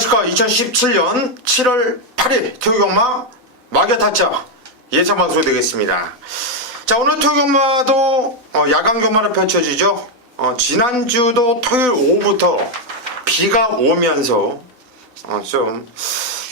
안녕하십니까. 2017년 7월 8일 토요경마 마겨타짜 예상방송이 되겠습니다. 자, 오늘 토요경마도 야간 경마로 펼쳐지죠. 지난주도 토요일 오후부터 비가 오면서 좀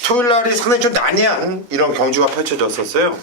토요일날이 상당히 좀 난해한 이런 경주가 펼쳐졌었어요.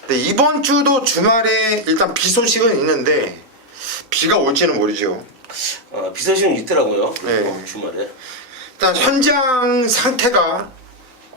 근데 이번 주도 주말에 일단 비 소식은 있는데 비가 올지는 모르죠. 비 소식은 있더라고요. 네. 주말에. 일단 현장 상태가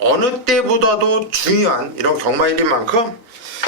어느 때보다도 중요한 이런 경마일인 만큼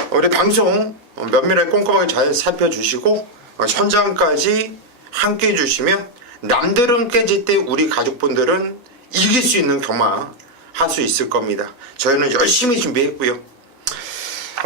우리 방송 면밀하게 꼼꼼하게 잘 살펴주시고 현장까지 함께 해주시면 남들은 깨질 때 우리 가족분들은 이길 수 있는 경마 할 수 있을 겁니다. 저희는 열심히 준비했고요.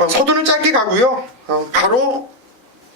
서두는 짧게 가고요. 바로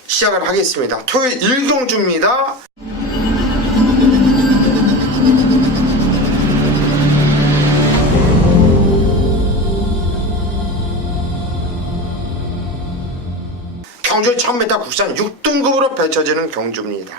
시작을 하겠습니다. 토요일 1경주입니다. 경주의 1000m 국산 6등급으로 펼쳐지는 경주입니다.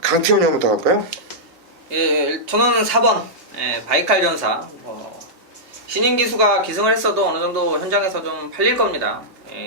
강태훈 형부터 갈까요? 예, 저는 4번 바이칼 전사. 신인 기수가 기승을 했어도 어느 정도 현장에서 좀 팔릴 겁니다.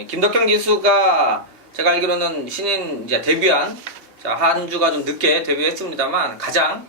김덕경 기수가 제가 알기로는 신인 이제 데뷔한 한 주가 좀 늦게 데뷔했습니다만 가장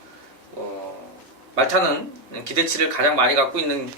말타는 기대치를 가장 많이 갖고 있는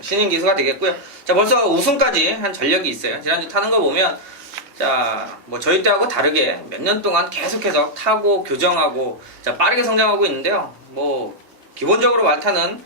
신인 기수가 되겠고요. 자, 벌써 우승까지 한 전력이 있어요. 지난주 타는 거 보면 뭐 저희 때하고 다르게 몇 년 동안 계속해서 타고 교정하고 빠르게 성장하고 있는데요. 뭐 기본적으로 말타는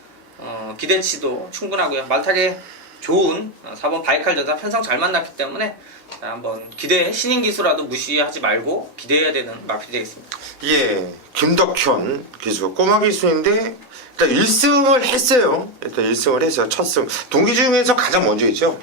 기대치도 충분하고요. 말타기 좋은 4번 바이칼 전사 편성 잘 만났기 때문에 한번 신인 기수라도 무시하지 말고 기대해야 되는 마필이 되겠습니다. 예, 김덕현 기수 꼬마 기수인데 일단 1승을 했어요. 일단 1승을 했어요. 첫 승. 동기 중에서 가장 먼저 했죠.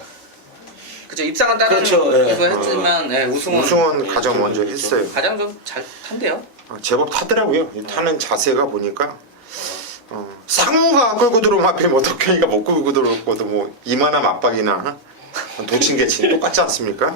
그죠. 입상은 다른 그렇죠. 기수 했지만 우승은 가장 먼저 했어요. 가장 좀 잘 탄대요. 제법 타더라고요. 타는 자세가 보니까 상우가 끌고 들어오면 하필 뭐 덕현이가 못 끌고 들어오고도 뭐 이만한 압박이나 도친 개친 똑같지 않습니까?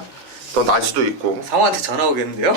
더 날 수도 있고. 상우한테 전화 오겠는데요?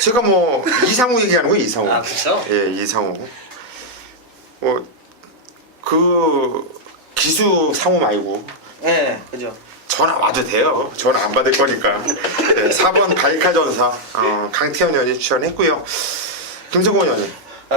제가 뭐 이상우 얘기하는 거예요. 이상우. 아, 그렇죠. 예, 이상우. 그 기수 상우 말고 네, 그죠. 전화 와도 돼요. 전화 안 받을 거니까. 네, 4번 바이칼 전사 강태현 의원이 추천했고요. 김승곤 의원님.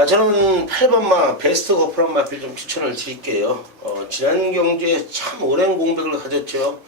저는 8번마 베스트 거프란 마필 좀 추천을 드릴게요. 지난 경주에 참 오랜 공백을 가졌죠.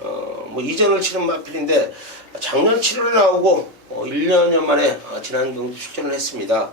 뭐 이전을 치른 마필인데 작년 7월에 나오고 1년여 만에 지난 경주 출전을 했습니다.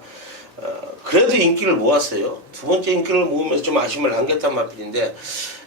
그래도 인기를 모았어요. 두 번째 인기를 모으면서 좀 아쉬움을 안겼단 마필인데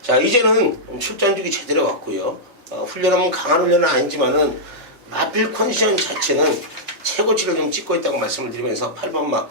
자, 이제는 출전주기 제대로 왔고요. 훈련하면 강한 훈련은 아니지만은 마필 컨디션 자체는 최고치를 좀 찍고 있다고 말씀을 드리면서 8번마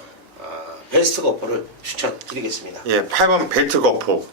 베스트 거포를 추천드리겠습니다. 예, 8번 벨트 거포.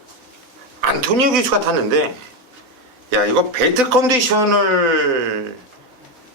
안토니오 기수가 탔는데 야, 이거 벨트 컨디션을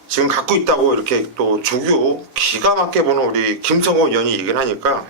지금 갖고 있다고 이렇게 또 조교 기가 막히게 보는 우리 김성호 의원이 얘기를 하니까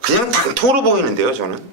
그냥 단통으로 보이는데요. 저는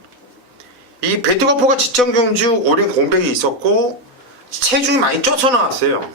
이 벨트 거포가 지정 경주 오랜 공백이 있었고 체중이 많이 쪄서 나왔어요.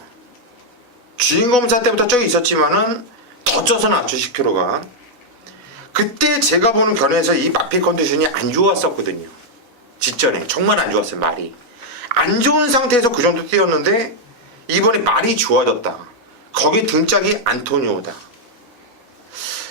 주인 검사 때부터 쪄 있었지만은 더 쪄서 나왔죠. 10kg가. 그때 제가 보는 견해에서 이 마필 컨디션이 안 좋았었거든요. 직전에 정말 안 좋았어요. 말이 안 좋은 상태에서 그 정도 뛰었는데 이번에 말이 좋아졌다. 거기 등짝이 안토니오다.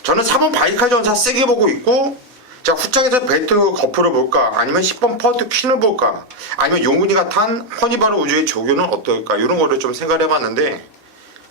저는 4번 바이칼 전사 세게 보고 있고, 자, 후짝에서 벨트 거프를 볼까, 아니면 10번 퍼트 퀸을 볼까, 아니면 용근이가 탄 허니바르 우주의 조교는 어떨까, 이런 거를 좀 생각을 해봤는데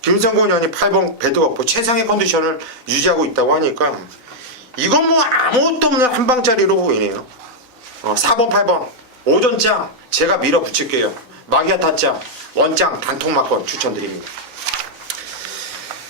김성곤 의원이 8번 벨트 거프 최상의 컨디션을 유지하고 있다고 하니까 이건 뭐 아무것도 없는 한방짜리로 보이네요. 4번 8번 오전장 제가 밀어붙일게요. 마기아타짱 원장 단통 막건 추천드립니다.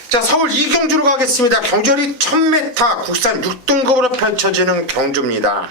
자, 서울 이경주로 가겠습니다. 경주열이 1000m 국산 6등급으로 펼쳐지는 경주입니다.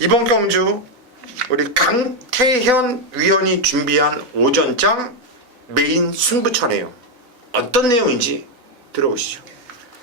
이번 경주 우리 강태현 위원이 준비한 오전장 메인 승부처네요. 어떤 내용인지 들어보시죠.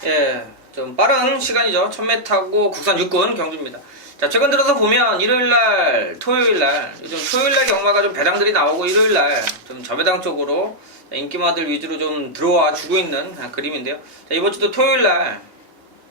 예, 좀 빠른 시간이죠. 1000m고 국산 6군 경주입니다. 자, 최근 들어서 보면 일요일날, 토요일날, 요즘 토요일날 경마가 좀 배당들이 나오고 일요일날 좀 저배당 쪽으로 인기마들 위주로 좀 들어와 주고 있는 그림인데요. 자, 이번 주도 토요일날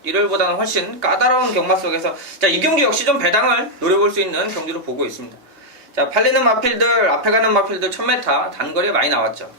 일요일보다는 훨씬 까다로운 경마 속에서 자, 이 경기 역시 좀 배당을 노려볼 수 있는 경기로 보고 있습니다. 자, 팔리는 마필들, 앞에 가는 마필들 1000m 단거리에 많이 나왔죠.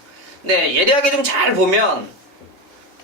근데 예리하게 좀 잘 보면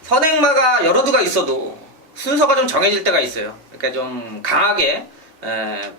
선행마가 여러 두가 있어도 순서가 좀 정해질 때가 있어요. 그러니까 좀 강하게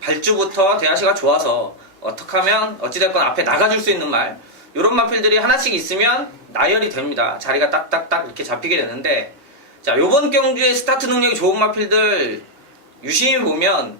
발주부터 대하시가 좋아서 어떻게 하면 어찌됐건 앞에 나가줄 수 있는 말 이런 마필들이 하나씩 있으면 나열이 됩니다. 자리가 딱딱딱 이렇게 잡히게 되는데 자, 요번 경주에 스타트 능력이 좋은 마필들 유심히 보면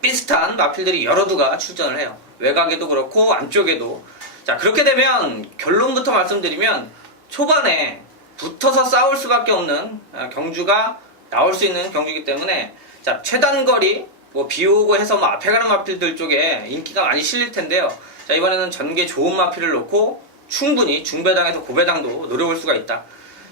비슷한 마필들이 여러 두가 출전을 해요. 외곽에도 그렇고 안쪽에도. 자, 그렇게 되면 결론부터 말씀드리면 초반에 붙어서 싸울 수밖에 없는 경주가 나올 수 있는 경주이기 때문에 자, 최단거리 뭐 비오고 해서 뭐 앞에 가는 마필들 쪽에 인기가 많이 실릴 텐데요. 자, 이번에는 전개 좋은 마필을 놓고 충분히 중배당에서 고배당도 노려볼 수가 있다.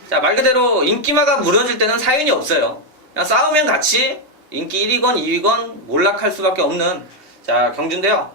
자, 말 그대로 인기마가 무너질 때는 사연이 없어요. 그냥 싸우면 같이 인기 1위건 2위건 몰락할 수밖에 없는 자, 경주인데요.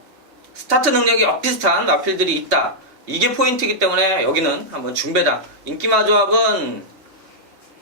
스타트 능력이 엇비슷한 마필들이 있다. 이게 포인트이기 때문에 여기는 한번 중배당 인기마 조합은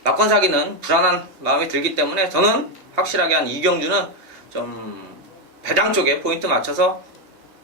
막건 사기는 불안한 마음이 들기 때문에 저는 확실하게 한 이경주는 좀 배당 쪽에 포인트 맞춰서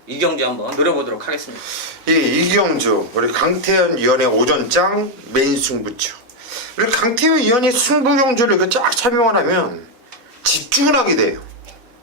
이경주 한번 노려보도록 하겠습니다. 이경주 우리 강태현 위원의 오전장 메인 승부처. 우리 강태현 위원이 승부 경주를 이렇게 쫙 설명을 하면 집중을 하게 돼요.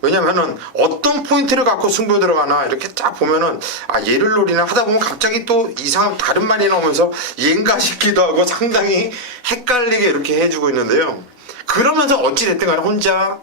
왜냐면은 어떤 포인트를 갖고 승부 들어가나 이렇게 쫙 보면은 얘를 노리나 하다 보면 갑자기 또 이상한 다른 말이 나오면서 얘인가 싶기도 하고 상당히 헷갈리게 이렇게 해주고 있는데요. 그러면서 어찌됐든 간에 혼자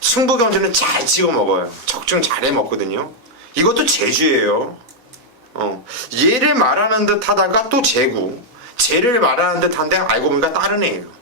승부 경주는 잘 찍어 먹어요. 적중 잘 해 먹거든요. 이것도 재주예요. 얘를 말하는 듯 하다가 또 재구, 쟤를 말하는 듯 한데 알고 보니까 다른 애예요.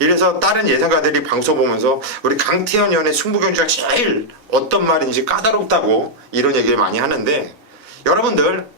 이래서 다른 예상가들이 방송 보면서 우리 강태현 위원의 승부 경주가 제일 어떤 말인지 까다롭다고 이런 얘기를 많이 하는데 여러분들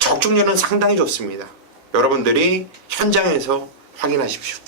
적중률은 상당히 좋습니다. 여러분들이 현장에서 확인하십시오.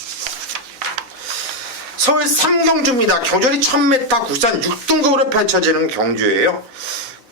서울 3경주입니다. 경절이 1000m 국산 6등급으로 펼쳐지는 경주예요.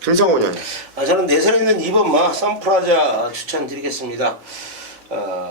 김성훈 의원님. 저는 내선에 있는 2번마 선프라자 추천드리겠습니다.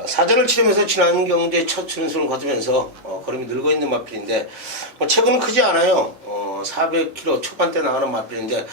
사전을 치르면서 지난 경주에 첫 준승을 거두면서 걸음이 늘고 있는 마필인데 최근은 크지 않아요. 400km 초반대 나가는 마필인데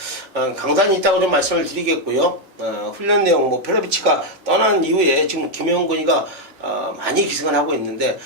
강산이 있다고 좀 말씀을 드리겠고요. 훈련 내용 페로비치가 떠난 이후에 지금 김영곤이가 많이 기승을 하고 있는데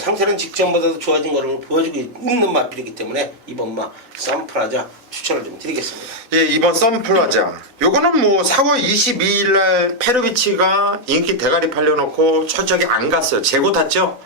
상태는 직전보다도 좋아진 걸음을 보여주고 있는 마필이기 때문에 이번마 선프라자 추천을 좀 드리겠습니다. 예, 이번 선플라자 요거는 4월 22일날 페르비치가 인기 대가리 팔려놓고 철저하게 안 갔어요. 재고 탔죠.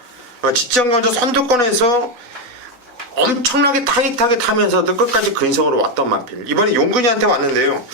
직전간저 선두권에서 엄청나게 타이트하게 타면서도 끝까지 근성으로 왔던 마필. 이번에 용근이한테 왔는데요.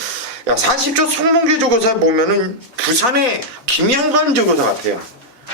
40조 송문기 조교사 보면은 부산의 김양관 조교사 같아요.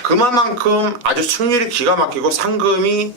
그만큼 아주 승률이 기가 막히고 상금이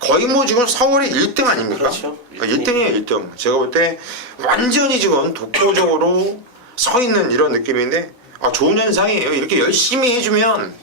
거의 지금 서울의 1등 아닙니까? 그렇죠. 1등이에요, 1등. 제가 볼 때 완전히 지금 독보적으로 서 있는 이런 느낌인데 좋은 현상이에요. 이렇게 열심히 해주면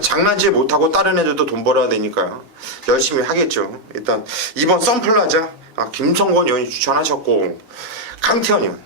장난질 못하고 다른 애들도 돈 벌어야 되니까 열심히 하겠죠. 일단 이번 선플라자 김성권 의원이 추천하셨고 강태현 의원.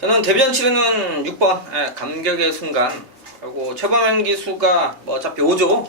저는 데뷔전 치르는 6번 감격의 순간 그리고 최범현 기수가 어차피 5조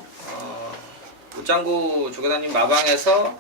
울장구 조교사님 마방에서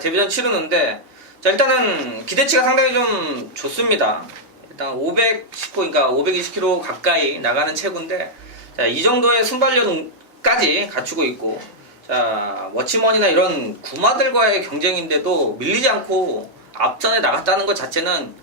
데뷔전 치르는데 자, 일단은 기대치가 상당히 좀 좋습니다. 일단 510km, 그러니까 520km 가까이 나가는 체구인데 자, 이 정도의 순발력까지 갖추고 있고 자, 워치먼이나 이런 구마들과의 경쟁인데도 밀리지 않고 앞전에 나갔다는 것 자체는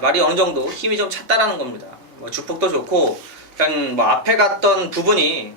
말이 어느 정도 힘이 좀 찼다라는 겁니다. 주폭도 좋고 일단 앞에 갔던 부분이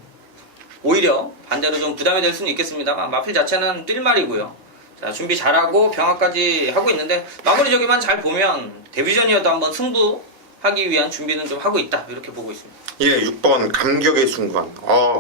오히려 반대로 좀 부담이 될 수는 있겠습니다만 마필 자체는 뛸 말이고요. 자, 준비 잘하고 병합까지 하고 있는데 마무리 저기만 잘 보면 데뷔전이어도 한번 승부하기 위한 준비는 좀 하고 있다 이렇게 보고 있습니다. 예, 6번 감격의 순간.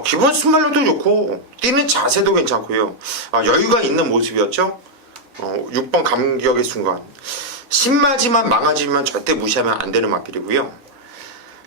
기본 순발력도 좋고 뛰는 자세도 괜찮고요. 여유가 있는 모습이었죠. 6번 감격의 순간. 신마지만 망아지면 절대 무시하면 안 되는 마필이고요.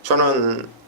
저는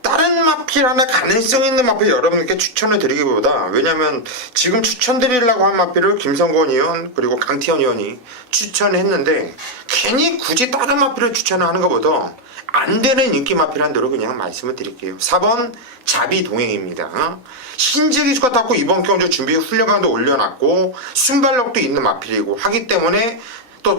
다른 마필 하나 가능성 있는 마필 여러분께 추천을 드리기보다 왜냐면 지금 추천드리려고 한 마필을 김성권 의원 그리고 강태현 의원이 추천했는데 괜히 굳이 다른 마필을 추천하는 것보다 안 되는 인기 마필 한 대로 그냥 말씀을 드릴게요. 4번 자비동행입니다. 신재 기수가 탔고 이번 경주 준비 훈련강도 올려놨고 순발력도 있는 마필이고 하기 때문에 또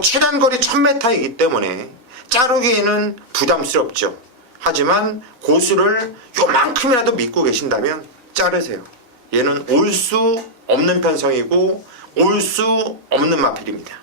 최단거리 1000m이기 때문에 자르기에는 부담스럽죠. 하지만 고수를 요만큼이라도 믿고 계신다면 자르세요. 얘는 올 수 없는 편성이고 올 수 없는 마필입니다.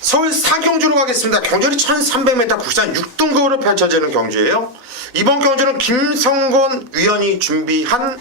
서울 사경주로 가겠습니다. 경주리 1300m 국산 6등급으로 펼쳐지는 경주예요. 이번 경주는 김성곤 위원이 준비한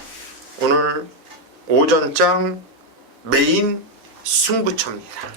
오늘 오전장 메인 승부처입니다.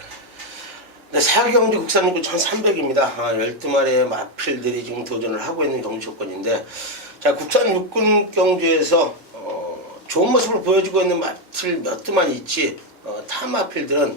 네, 사경주 국산육구 1300입니다. 12마리의 마필들이 지금 도전을 하고 있는 경주 조건인데, 자, 국산 육군 경주에서 좋은 모습을 보여주고 있는 마필 몇 두만 있지, 타 마필들은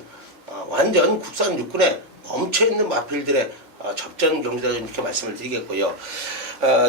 완전 국산 육군에 멈춰있는 마필들의 접전 경주다, 이렇게 말씀을 드리겠고요.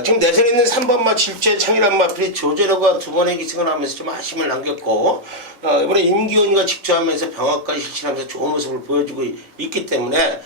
지금 내선에 있는 3번마 질주의 창이란 마필이 조제로가 2번의 기승을 하면서 좀 아쉬움을 남겼고, 이번에 임기훈이가 직주하면서 병합까지 실시하면서 좋은 모습을 보여주고 있기 때문에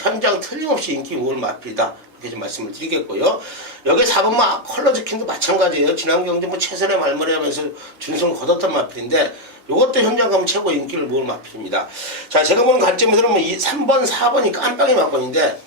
현장 틀림없이 인기 모을 마필이다, 이렇게 좀 말씀을 드리겠고요. 여기 4번마 컬러즈킹도 마찬가지예요. 지난 경주 뭐 최선의 말머리하면서 준승을 거뒀던 마필인데, 이것도 현장 가면 최고 인기를 모을 마필입니다. 자, 제가 보는 관점에서는 뭐 이 3번, 4번이 깜빡이 마건인데,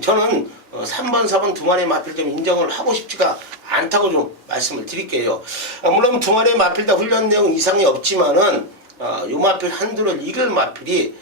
저는 3번, 4번 두 마리의 마필 좀 인정을 하고 싶지가 않다고 좀 말씀을 드릴게요. 물론 두 마리의 마필 다 훈련 내용 이상이 없지만은 요 마필 한두를 이길 마필이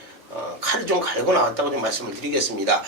칼을 좀 갈고 나왔다고 좀 말씀을 드리겠습니다.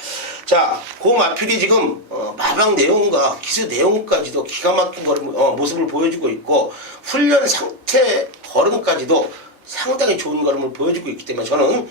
자, 그 마필이 지금 마방 내용과 기수 내용까지도 기가 막힌 모습을 보여주고 있고, 훈련 상태 걸음까지도 상당히 좋은 걸음을 보여주고 있기 때문에 저는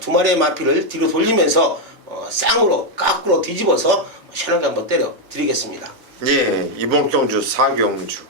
두 마리의 마필을 뒤로 돌리면서 쌍으로 깎으로 뒤집어서 시원하게 한번 때려 드리겠습니다. 예, 이번 경주 4경주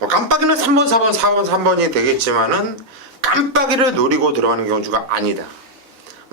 깜빡이는 3번, 4번, 4번, 3번이 되겠지만은 깜빡이를 노리고 들어가는 경주가 아니다.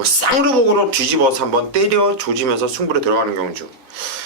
쌍으로 복으로 뒤집어서 한번 때려 조지면서 승부를 들어가는 경주.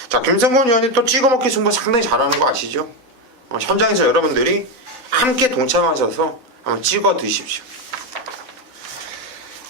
자, 김성곤 의원이 또 찍어먹기 승부 상당히 잘하는 거 아시죠? 현장에서 여러분들이 함께 동참하셔서 한번 찍어 드십시오.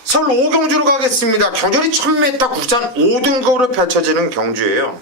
서울 5경주로 가겠습니다. 경주리 1000m 국산 5등급으로 펼쳐지는 경주예요.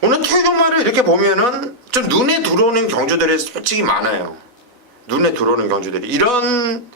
오늘 토요일마를 이렇게 보면은 좀 눈에 들어오는 경주들이 솔직히 많아요. 눈에 들어오는 경주들이. 이런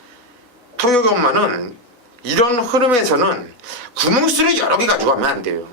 토요일마는 이런 흐름에서는 구멍수를 여러 개 가지고 가면 안 돼요.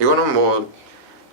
이거는 뭐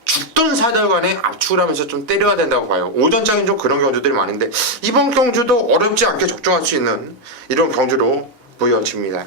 죽던 사들 간에 압축을 하면서 좀 때려야 된다고 봐요. 오전장인 좀 그런 경주들이 많은데 이번 경주도 어렵지 않게 적중할 수 있는 이런 경주로 보여집니다.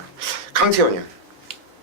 강태현 의원.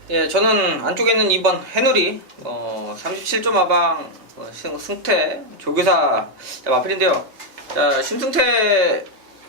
예, 저는 안쪽에 있는 2번 해누리 37조 마방 승태 조교사 마필인데요. 자, 심승태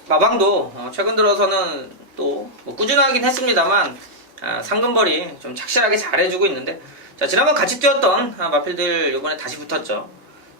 마방도 최근 들어서는 또뭐 꾸준하긴 했습니다만 상금벌이 좀 착실하게 잘해주고 있는데, 자, 지난번 같이 뛰었던 마필들 이번에 다시 붙었죠.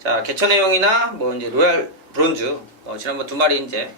자, 개천해용이나 뭐 이제 로얄 브론즈 지난번 두 마리 이제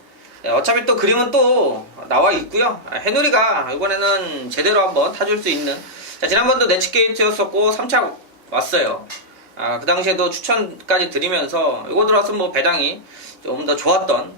어차피 또 그림은 또 나와 있고요. 해누리가 이번에는 제대로 한번 타줄 수 있는, 자, 지난번도 네치 게이트였었고 3차 왔어요. 그 당시에도 추천까지 드리면서 이거 들어와서 뭐 배당이 좀 더 좋았던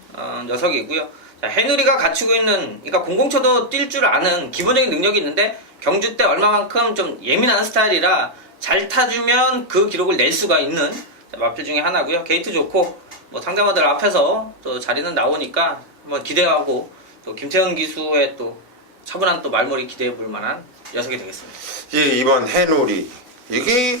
녀석이고요. 자, 해누리가 갖추고 있는, 그러니까 공공쳐도 뛸 줄 아는 기본적인 능력이 있는데 경주 때 얼마만큼 좀 예민한 스타일이라 잘 타주면 그 기록을 낼 수가 있는 마필 중에 하나고요. 게이트 좋고 뭐 상대모들 앞에서 또 자리는 나오니까 한번 기대하고, 또 김태현 기수의 또 차분한 또 말머리 기대해 볼 만한 녀석이 되겠습니다. 예, 이번 해놀이 이게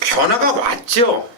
변화가 왔죠.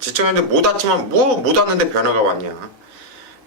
지청한테 못 왔지만 뭐 못 왔는데 변화가 왔냐.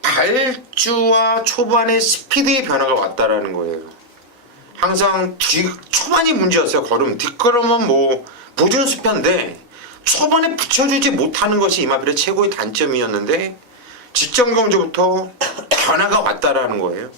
발주와 초반의 스피드의 변화가 왔다라는 거예요. 항상 초반이 문제였어요. 걸음 뒷걸음은 뭐 보존수표인데 초반에 붙여주지 못하는 것이 이마필의 최고의 단점이었는데 직전 경주부터 변화가 왔다라는 거예요.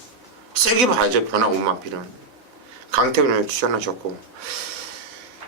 세게 봐야죠. 변화 온 마필은. 강태훈을 추천하셨고,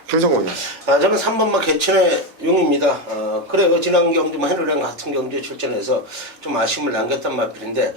김성곤. 저는 3번마 개천의 용입니다. 그래요. 지난 경주 해누리랑 같은 경주에 출전해서 좀 아쉬움을 남겼단 마필인데,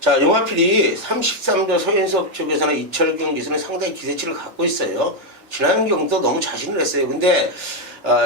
자, 이 마필이 33조 서현석 쪽에서는 이철경 기수는 상당히 기세치를 갖고 있어요. 지난 경주도 너무 자신을 했어요. 근데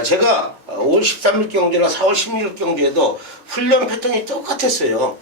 제가 5월 13일 경주나 4월 16일 경주에도 훈련 패턴이 똑같았어요.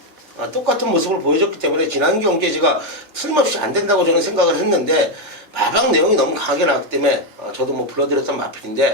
똑같은 모습을 보여줬기 때문에 지난 경기에 제가 틀림없이 안 된다고 저는 생각을 했는데, 마방 내용이 너무 강하게 나왔기 때문에 저도 뭐 불러드렸던 마필인데,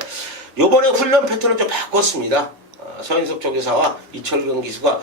요번에 훈련 패턴을 좀 바꿨습니다. 서인석 조교사와 이철경 기수가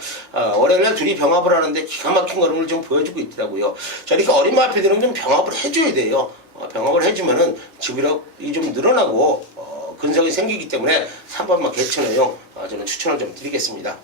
월요일날 둘이 병합을 하는데 기가 막힌 걸음을 좀 보여주고 있더라고요. 자, 이렇게 어린 마피들은 좀 병합을 해줘야 돼요. 병합을 해주면은 지구력이 좀 늘어나고 근성이 생기기 때문에 3번마 개천의용 저는 추천을 좀 드리겠습니다.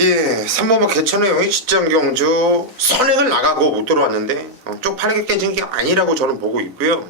예, 3번마 개천의용이 직전경주 선행을 나가고 못 들어왔는데 쪽팔리게 깨진 게 아니라고 저는 보고 있고요.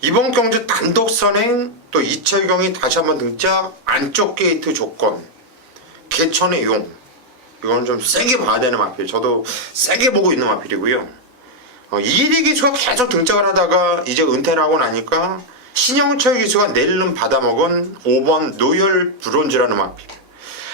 이번 경주 단독 선행 또 이철경이 다시 한번 등장 안쪽 게이트 조건 개천의 용 이건 좀 세게 봐야 되는 마필 저도 세게 보고 있는 마필이고요. 이리 기수가 계속 등장을 하다가 이제 은퇴를 하고 나니까 신영철 기수가 낼름 받아먹은 5번 노열 브론즈라는 마필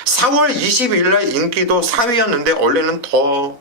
4월 22일 날 인기도 4위였는데 원래는 더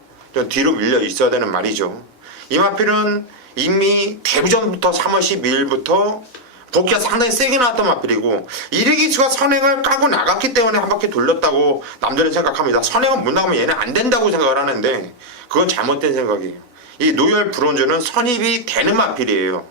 뒤로 밀려 있어야 되는 말이죠. 이 마필은 이미 데뷔전부터 3월 12일부터 복귀가 상당히 세게 나왔던 마필이고 이리기수가 선행을 까고 나갔기 때문에 한 바퀴 돌렸다고 남들은 생각합니다. 선행은 못 나가면 얘는 안 된다고 생각을 하는데 그건 잘못된 생각이에요. 이 노열 브론즈는 선입이 되는 마필이에요.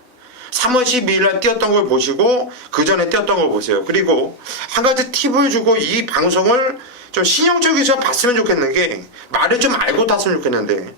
3월 12일 날 뛰었던 걸 보시고 그 전에 뛰었던 걸 보세요. 그리고 한 가지 팁을 주고 이 방송을 좀 신영철 기수가 봤으면 좋겠는 게 말을 좀 알고 탔으면 좋겠는데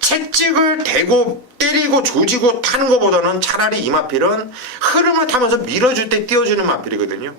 채찍을 대고 때리고 조지고 타는 것보다는 차라리 이 마필은 흐름을 타면서 밀어줄 때 띄워주는 마필이거든요.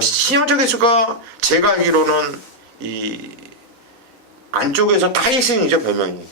신영철 기수가 제가 알기로는 이 안쪽에서 타이슨이죠 별명이.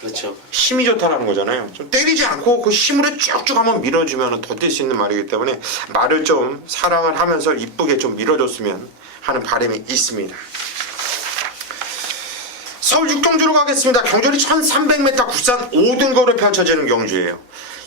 그렇죠. 힘이 좋다는 거잖아요. 좀 때리지 않고 그 힘으로 쭉쭉 한번 밀어주면 더 뛸 수 있는 말이기 때문에 말을 좀 사랑을 하면서 이쁘게 좀 밀어줬으면 하는 바람이 있습니다. 서울 6경주로 가겠습니다. 경주리 1300m 굿산 5등급으로 펼쳐지는 경주예요.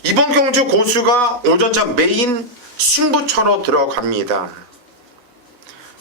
이번 경주 고수가 오전차 메인 승부처로 들어갑니다.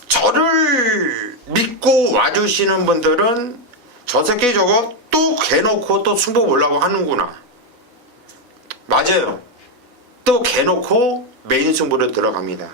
저를 믿고 와주시는 분들은 저 새끼 저거 또 개놓고 또 승부 보려고 하는구나. 맞아요. 또 개놓고 메인 승부로 들어갑니다.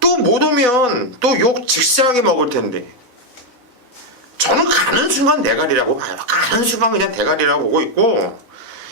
또 못 오면 또 욕 직사하게 먹을 텐데 저는 가는 순간 대가리라고 봐요. 가는 순간 그냥 대가리라고 보고 있고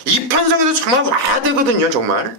이 판성에서 정말 와야 되거든요. 정말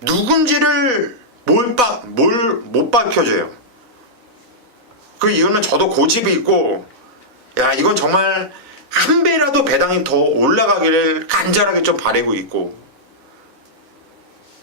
누군지를 못 밝혀줘요. 그 이유는 저도 고집이 있고 야 이건 정말 한 배라도 배당이 더 올라가기를 간절하게 좀 바라고 있고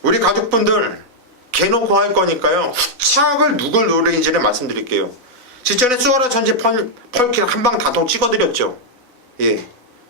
우리 가족분들 개놓고 할 거니까요. 후착을 누굴 노래인지를 말씀드릴게요. 직전에 수아라 천지 펄킨 한방 단통 찍어드렸죠. 예,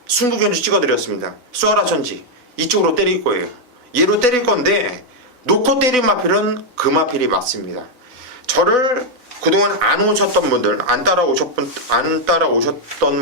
승부견주 찍어드렸습니다. 수아라 천지 이쪽으로 때릴 거예요. 얘로 때릴 건데 놓고 때린 마필은 그 마필이 맞습니다. 저를 그동안 안 오셨던 분들, 안 따라오셨던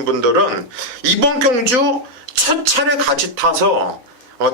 분들은 이번 경주 첫 차를 같이 타서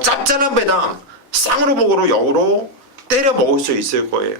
짭짤한 배당 쌍으로 보고로 역으로 때려 먹을 수 있을 거예요.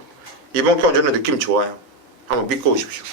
이번 경주는 느낌 좋아요. 한번 믿고 오십시오.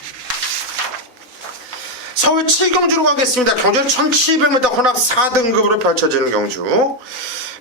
서울 7경주로 가겠습니다. 경주 1700m 혼합 4등급으로 펼쳐지는 경주.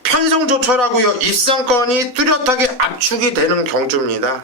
편성조철하고요. 입상권이 뚜렷하게 압축이 되는 경주입니다.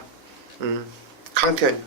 강태현.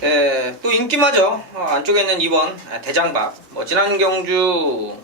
네, 또 인기마죠. 안쪽에 있는 2번 대장박. 지난 경주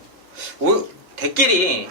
대끼리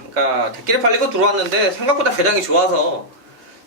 팔리고 들어왔는데 생각보다 배당이 좋아서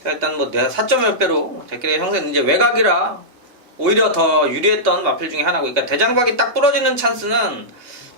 일단 내가 4점 몇 배로 대끼리가 형성했는데 이제 외곽이라 오히려 더 유리했던 마필 중에 하나고, 그러니까 대장박이 딱 부러지는 찬스는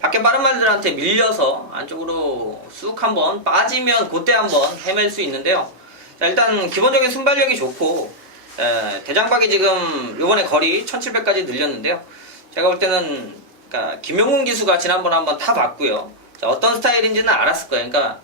밖에 빠른 말들한테 밀려서 안쪽으로 쑥 한번 빠지면 그때 한번 헤맬 수 있는데요. 자, 일단 기본적인 순발력이 좋고 대장박이 지금 요번에 거리 1700까지 늘렸는데요. 제가 볼 때는 그러니까 김용훈 기수가 지난번에 한번 타봤고요. 자, 어떤 스타일인지는 알았을 거예요. 그러니까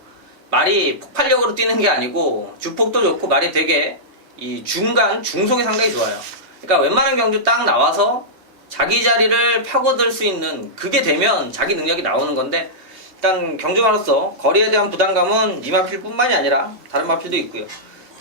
말이 폭발력으로 뛰는 게 아니고 주폭도 좋고 말이 되게 이 중속이 상당히 좋아요. 그러니까 웬만한 경주 딱 나와서 자기 자리를 파고들 수 있는 그게 되면 자기 능력이 나오는 건데 일단 경주마로서 거리에 대한 부담감은 이 마필뿐만이 아니라 다른 마필도 있고요.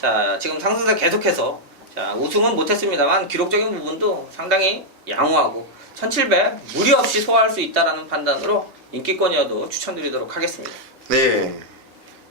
자, 지금 상승세 계속해서 자, 우승은 못했습니다만 기록적인 부분도 상당히 양호하고 1700 무리 없이 소화할 수 있다라는 판단으로 인기권이어도 추천드리도록 하겠습니다. 네,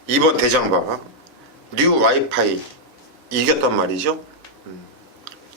2번 대장박 뉴 와이파이 이겼단 말이죠.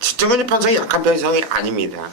지정근육 편성이 약한 편성이 아닙니다.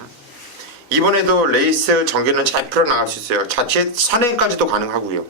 이번에도 레이스 전개는 잘 풀어나갈 수 있어요. 자칫 선행까지도 가능하고요.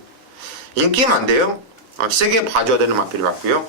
인기 많대요. 세게 봐줘야 되는 마필이 맞고요.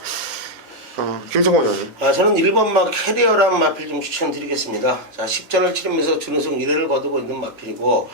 김성곤 의원님. 저는 1번마 캐리어란 마필 좀 추천드리겠습니다. 자, 10전을 치르면서 준우승 1회를 거두고 있는 마필이고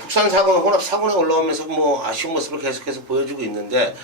국산 4군 혼합 4군에 올라오면서 뭐 아쉬운 모습을 계속해서 보여주고 있는데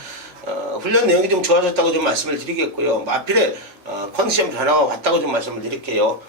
훈련 내용이 좀 좋아졌다고 좀 말씀을 드리겠고요. 마필의 컨디션 변화가 왔다고 좀 말씀을 드릴게요.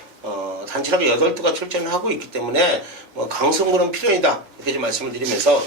단체라게 8두가 출전을 하고 있기 때문에 뭐 강성군은 필연이다 이렇게 좀 말씀을 드리면서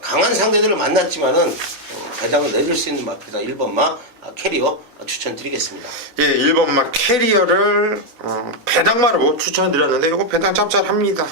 강한 상대들을 만났지만은 배당을 내줄 수 있는 마필이다. 1번마 캐리어 추천드리겠습니다. 예, 1번마 캐리어를 배당마로 추천드렸는데 이거 배당 짭짤합니다.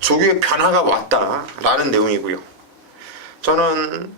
조규의 변화가 왔다라는 내용이고요. 저는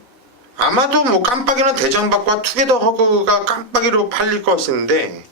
아마도 뭐 깜빡이는 대전박과 투게더 허그가 깜빡이로 팔릴 것 같은데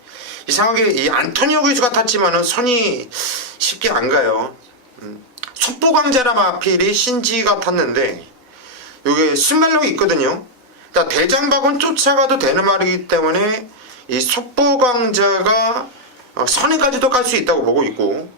이상하게 이 안토니오 기수가 탔지만은 선이 쉽게 안 가요. 속보강자라 마필이 신지가 탔는데 요게 순발력이 있거든요. 그러니까 대장박은 쫓아가도 되는 말이기 때문에 이 속보강자가 선에까지도 깔 수 있다고 보고 있고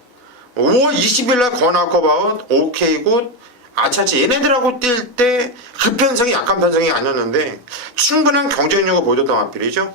5월 20일날 건아커바웃 오케이굿 아차치 얘네들하고 뛸 때 그 편성이 약한 편성이 아니었는데 충분한 경쟁력을 보여줬던 마필이죠.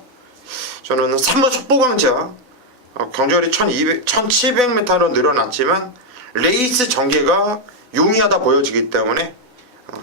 저는 3번 속보강자 경주거리 1700m로 늘어났지만 레이스 전개가 용이하다 보여지기 때문에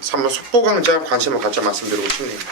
3번 속보강자 관심을 갖자 말씀드리고 싶습니다.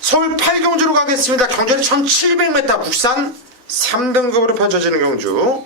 서울 8경주로 가겠습니다. 경주거리 1700m 국산 3등급으로 펼쳐지는 경주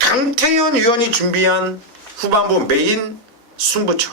강태현 위원이 준비한 후반부 메인 승부처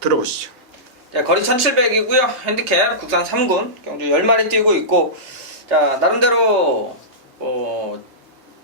들어보시죠. 자, 거리 1700이고요. 핸디캡 국산 3군 경주 10마리 뛰고 있고 자, 나름대로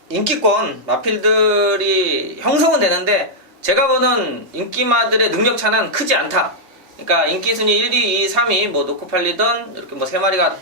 인기권 마필들이 형성은 되는데 제가 보는 인기마들의 능력차는 크지 않다. 그러니까 인기 순위 1, 2, 2, 3위 뭐 놓고 팔리던 이렇게 뭐 3마리가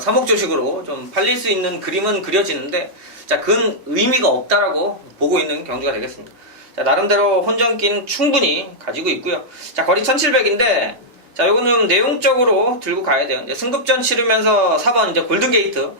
삼목조식으로 좀 팔릴 수 있는 그림은 그려지는데 자, 그건 의미가 없다라고 보고 있는 경주가 되겠습니다. 자, 나름대로 혼전기는 충분히 가지고 있고요. 자, 거리 1700인데 자, 요거는 좀 내용적으로 들고 가야 돼요. 이제 승급전 치르면서 4번 이제 골든게이트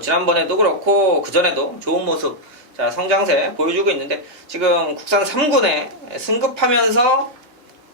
지난번에도 그렇고 그전에도 좋은 모습 자, 성장세 보여주고 있는데 지금 국산 3군에 승급하면서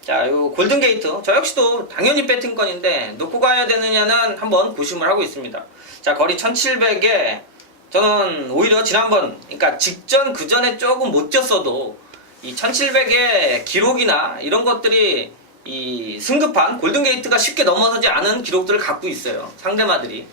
자, 요 골든게이트 저 역시도 당연히 배팅권인데 놓고 가야 되느냐는 한번 고심을 하고 있습니다. 자, 거리 1700에 저는 오히려 지난번 그러니까 직전 그전에 조금 못 졌어도 이 1700의 기록이나 이런 것들이 이 승급한 골든게이트가 쉽게 넘어서지 않은 기록들을 갖고 있어요. 상대마들이.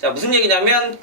자, 무슨 얘기냐면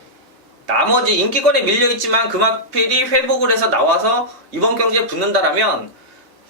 나머지 인기권에 밀려있지만 그 마필이 회복을 해서 나와서 이번 경기에 붙는다라면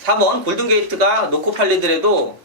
4번 골든게이트가 놓고 팔리더라도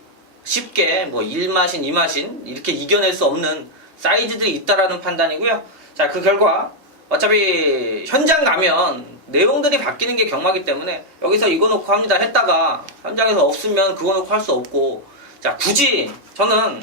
쉽게 뭐 1마신 2마신 이렇게 이겨낼 수 없는 사이즈들이 있다라는 판단이고요. 자, 그 결과 어차피 현장 가면 내용들이 바뀌는 게 경마기 때문에 여기서 이거 놓고 합니다 했다가 현장에서 없으면 그거 놓고 할 수 없고 자, 굳이 저는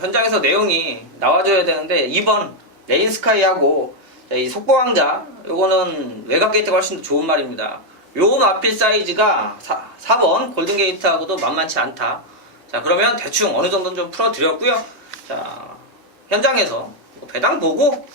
현장에서 내용이 나와줘야 되는데 2번 레인스카이하고 이 속보왕자 요거는 외곽 게이트가 훨씬 더 좋은 말입니다. 요 마필 사이즈가 4번 골든게이트하고도 만만치 않다. 자, 그러면 대충 어느 정도는 좀 풀어드렸고요. 자, 현장에서 배당 보고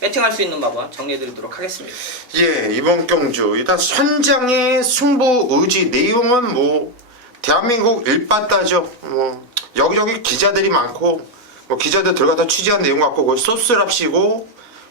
배팅할 수 있는 방법 정리해드리도록 하겠습니다. 예, 이번 경주 일단 선장의 승부 의지 내용은 뭐 대한민국 일바따죠. 뭐 여기저기 기자들이 많고 뭐 기자들 들어가서 취재한 내용 갖고 그걸 소스랍시고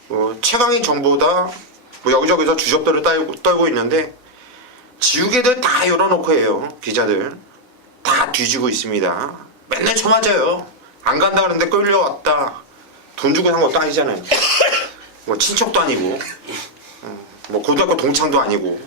뭐 최강의 정보다 뭐 여기저기서 주접들을 떨고 있는데 지우개들 다 열어놓고 해요. 기자들 다 뒤지고 있습니다. 맨날 쳐맞아요. 안 간다 그러는데 끌려왔다. 돈 주고 산 것도 아니잖아요. 뭐 친척도 아니고 뭐 고등학교 동창도 아니고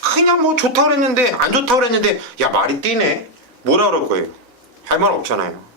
그냥 뭐 좋다고 그랬는데 안 좋다고 그랬는데 야 말이 띄네 뭐라 그럴 거예요. 할 말 없잖아요.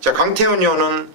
자, 강태훈 의원은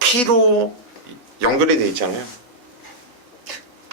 피로 연결이 돼 있잖아요.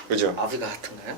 그죠? 아버지가 같은가요?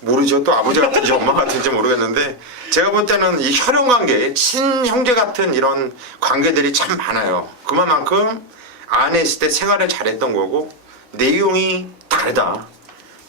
모르죠. 또 아버지 같은지 엄마 같은지 모르겠는데 제가 볼 때는 이 혈연관계 친형제 같은 이런 관계들이 참 많아요. 그만큼 안에 있을 때 생활을 잘했던 거고 내용이 다르다.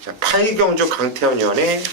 자, 8경주 강태현 의원의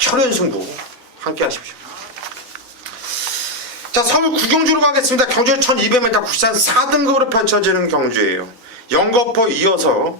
혈연승부 함께 하십시오. 자, 서울 9경주로 가겠습니다. 경주 1200m 국산 4등급으로 펼쳐지는 경주예요. 영거포 이어서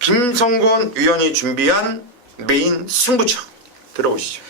김성곤 위원이 준비한 메인 승부처 들어보시죠.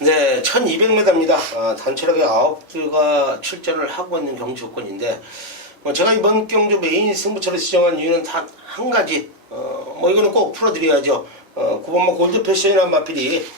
네, 1200m입니다. 단체력의 9주가 출전을 하고 있는 경주 조건인데 제가 이번 경주 메인 승부처를 지정한 이유는 단 한 가지. 이거는 꼭 풀어드려야죠. 9번마 골드 패션이라는 마필이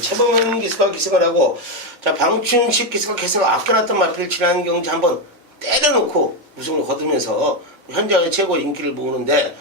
최범원 기수가 기승을 하고, 자, 방춘식 기수가 계속 아껴놨던 마필 지난 경주 한번 때려놓고 우승을 거두면서 현장의 최고 인기를 모으는데,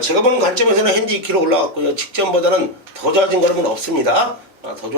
제가 보는 관점에서는 현재 2kg 올라갔고요. 직전보다는 더 좋아진 걸음은 없습니다. 더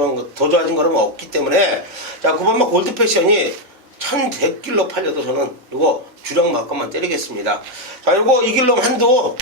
좋아진 걸음은 없기 때문에, 자, 9번마 골드 패션이 1100길로 팔려도 저는 이거 주력 막건만 때리겠습니다. 자, 요거 이길놈 한도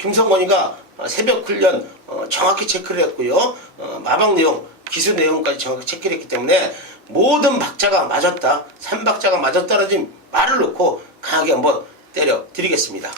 김성권이가 새벽 훈련 정확히 체크를 했고요. 마방 내용, 기술 내용까지 정확히 체크를 했기 때문에 모든 박자가 맞았다, 3박자가 맞았다는 지금 말을 놓고 강하게 한번 때려 드리겠습니다.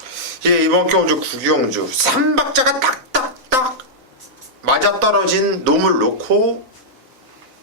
예, 이번 경주 구경주 3박자가 딱딱딱 맞아떨어진 놈을 놓고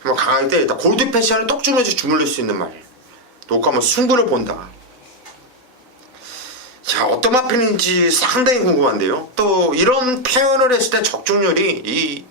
한번 강하게 때리다. 골드 패션을 떡 주면서 주물릴 수 있는 말 놓고 한번 승부를 본다. 자, 어떤 마필인지 상당히 궁금한데요. 또 이런 표현을 했을 때 적중률이, 이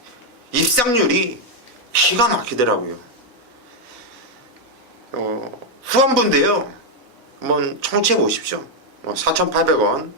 입상률이 기가 막히더라고요. 후반부인데요. 한번 청취해 보십시오. 4,800원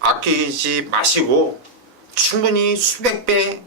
아끼지 마시고 충분히 수백 배,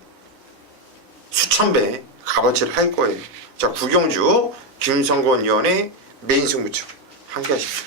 수천 배 값어치를 할 거예요. 자, 구경주 김성권 위원의 메인 승부처 함께 하십시오.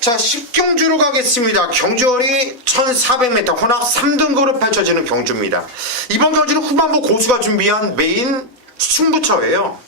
자, 10경주로 가겠습니다. 경주월이 1400m 혼합 3등급으로 펼쳐지는 경주입니다. 이번 경주는 후반부 고수가 준비한 메인 승부처예요.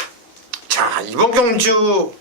자, 이번 경주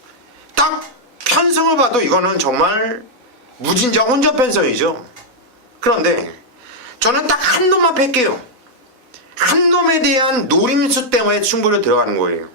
딱 편성을 봐도 이거는 정말 무진장 혼전 편성이죠. 그런데 저는 딱 한 놈만 팰게요. 한 놈에 대한 노림수 때문에 승부를 들어가는 거예요.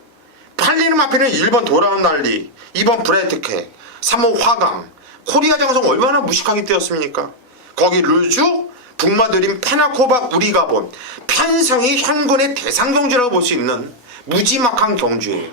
팔리는 마필은 1번 돌아온 난리, 2번 브레이트캣, 3번 화강, 코리아 장성 얼마나 무식하게 뛰었습니까? 거기 르주, 북마드림, 페나코바, 우리가본, 편성이 현군의 대상 경주라고 볼 수 있는 무지막한 경주예요.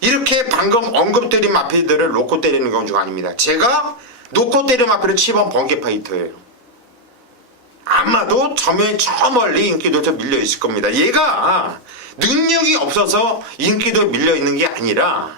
이렇게 방금 언급드린 마필들을 놓고 때리는 경주가 아닙니다. 제가 놓고 때리는 마필은 7번 번개파이터예요. 아마도 저 멀리 인기도에 밀려 있을 겁니다. 얘가 능력이 없어서 인기도에 밀려 있는 게 아니라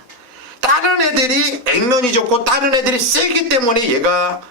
다른 애들이 액면이 좋고 다른 애들이 세기 때문에 얘가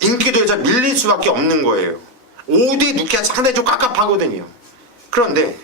인기도에서 밀릴 수밖에 없는 거예요. 5대 누키가 상당히 좀 깝깝하거든요. 그런데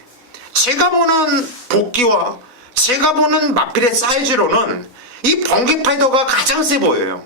제가 보는 복귀와 제가 보는 마필의 사이즈로는 이 번개파이터가 가장 세 보여요.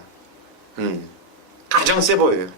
가장 세 보여요.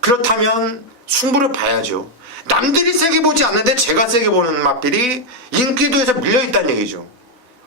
그렇다면 승부를 봐야죠. 남들이 세게 보지 않는데 제가 세게 보는 마필이 인기도에서 밀려있다는 얘기죠.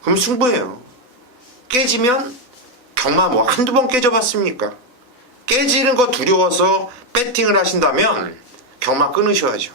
그럼 승부예요. 깨지면 경마 뭐 한두 번 깨져봤습니까? 깨지는 거 두려워서 배팅을 하신다면 경마 끊으셔야죠.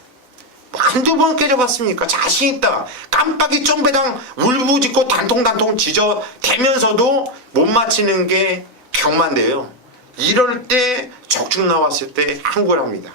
뭐 한두 번 깨져봤습니까? 자신있다 깜빡이 쫑배당 울부짖고 단통단통 지져 대면서도 못 맞히는 게 경마인데요. 이럴 때 적중 나왔을 때 항구랍니다.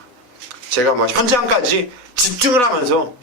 제가 뭐 현장까지 집중을 하면서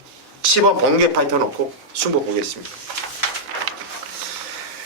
10번 번개 파이터 놓고 승부 보겠습니다.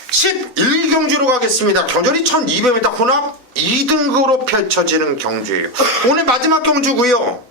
11경주로 가겠습니다. 경주리 1200m 혼합 2등급으로 펼쳐지는 경주예요. 오늘 마지막 경주고요.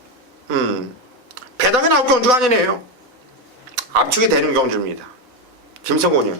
배당이 나올 경주가 아니네요. 압축이 되는 경주입니다. 김성곤이요.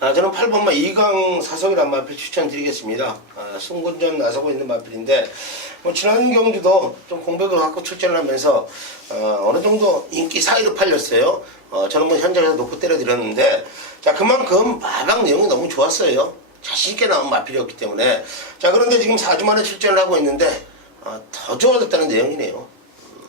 저는 8번마 이강 사석이란 마필 추천드리겠습니다. 승군전 나서고 있는 마필인데 지난 경주도 좀 공백을 갖고 출전을 하면서 어느 정도 인기 사이로 팔렸어요. 저는 현장에서 놓고 때려드렸는데 자, 그만큼 마방 내용이 너무 좋았어요. 자신있게 나온 마필이었기 때문에. 자, 그런데 지금 4주 만에 출전을 하고 있는데 더 좋아졌다는 내용이네요.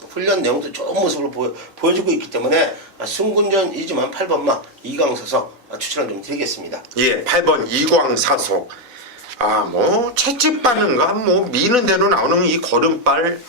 훈련 내용도 좋은 모습을 보여주고 있기 때문에 승군전이지만 8번마 이광사석 추천을 좀 드리겠습니다. 예, 8번 이광사석. 뭐 채찍 받는가 뭐 미는 대로 나오는 이 걸음발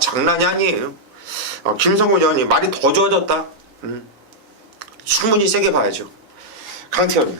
장난이 아니에요. 김성곤 의원이 말이 더 좋아졌다. 충분히 세게 봐야죠. 강태현님.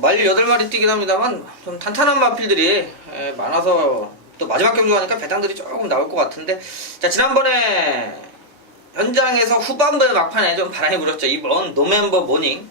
말리 8마리 뛰긴 합니다만 좀 탄탄한 마필들이 많아서 또 마지막 경주 하니까 배당들이 조금 나올 것 같은데, 자, 지난번에 현장에서 후반부의 막판에 좀 바람이 불었죠. 이번 노멤버 모닝.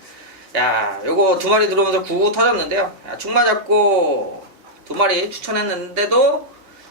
야, 요거 2마리 들어오면서 9 터졌는데요. 축마 잡고 2마리 추천했는데도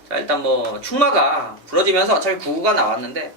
자, 일단 뭐 축마가 부러지면서 어차피 9가 나왔는데,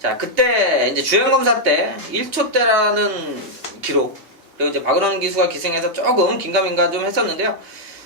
자, 그때 이제 주행검사 때 1초대라는 기록, 그리고 이제 박은원 기수가 기승해서 조금 긴가민가 좀 했었는데요.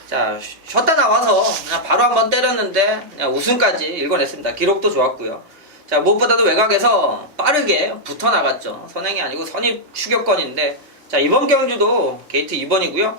자, 쉬었다 나와서 그냥 바로 한번 때렸는데 그냥 우승까지 읽어냈습니다. 기록도 좋았고요. 자, 무엇보다도 외곽에서 빠르게 붙어 나갔죠. 선행이 아니고 선입 추격권인데, 자, 이번 경주도 게이트 2번이고요.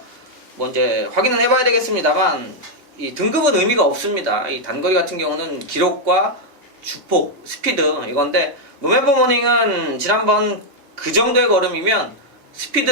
뭐 이제 확인은 해봐야 되겠습니다만 이 등급은 의미가 없습니다. 이 단거리 같은 경우는 기록과 주폭, 스피드 이건데, 노멤버 모닝은 지난번 그 정도의 걸음이면 스피드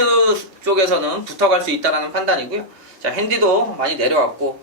쪽에서는 붙어갈 수 있다는 판단이고요. 자, 핸디도 많이 내려왔고,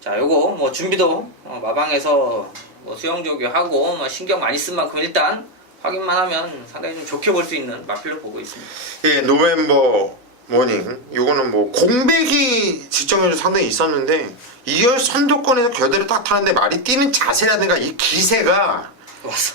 자, 요거 뭐 준비도 마방에서 뭐 수영조교하고 뭐 신경 많이 쓴 만큼 일단 확인만 하면 상당히 좀 좋게 볼 수 있는 마필로 보고 있습니다. 예, 노멤버 모닝 요거는 뭐 공백이 직전에도 상당히 있었는데 2열 선두권에서 겨대로 딱 타는데 말이 뛰는 자세라든가 이 기세가 왔어.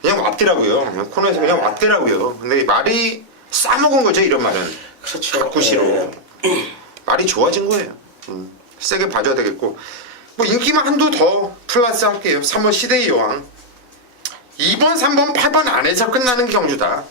그냥 왔더라고요. 그냥 코너에서 그냥 왔더라고요. 근데 말이 싸먹은 거죠, 이런 말은. 그렇죠. 가꾸시로 말이 좋아진 거예요. 세게 봐줘야 되겠고, 뭐 인기만 한두 더 플러스 할게요. 3번 시대의 여왕. 2번, 3번, 8번 안에서 끝나는 경주다.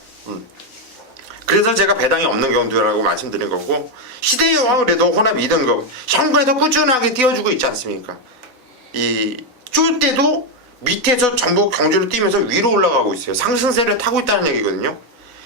그래서 제가 배당이 없는 경주라고 말씀드린 거고, 시대의 여왕은 그래도 혼합 2등급 현근에서 꾸준하게 띄워주고 있지 않습니까? 이 쫄 때도 밑에서 전부 경주를 뛰면서 위로 올라가고 있어요. 상승세를 타고 있다는 얘기거든요.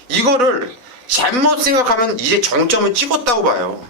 이거를 잘못 생각하면 이제 정점을 찍었다고 봐요.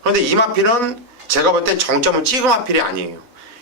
그런데 이 마필은 제가 볼 때 정점을 찍은 마필이 아니에요.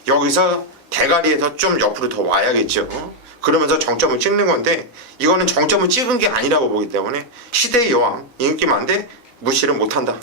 여기서 대가리에서 좀 옆으로 더 와야겠죠. 그러면서 정점을 찍는 건데, 이거는 정점을 찍은 게 아니라고 보기 때문에 시대의 여왕 인기 많은데 무시를 못한다.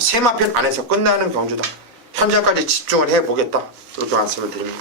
세 마필 안에서 끝나는 경주다. 현장까지 집중을 해보겠다. 이렇게 말씀을 드립니다.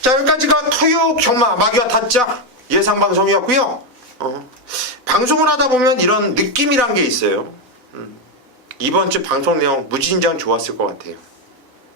자, 여기까지가 토요 경마 마귀와 타짜 예상 방송이었고요. 방송을 하다 보면 이런 느낌이란 게 있어요. 이번 주 방송 내용 무진장 좋았을 것 같아요.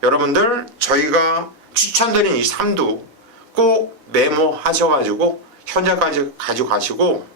여러분들 저희가 추천드린 이 3두 꼭 메모하셔가지고 현장까지 가지고 가시고,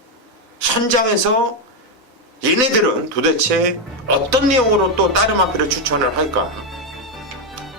현장에서 얘네들은 도대체 어떤 내용으로 또 다른 마필을 추천을 할까,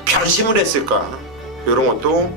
변심을 했을까, 이런 것도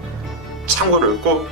참고를 꼭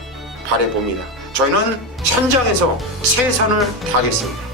바라봅니다. 저희는 현장에서 최선을 다하겠습니다.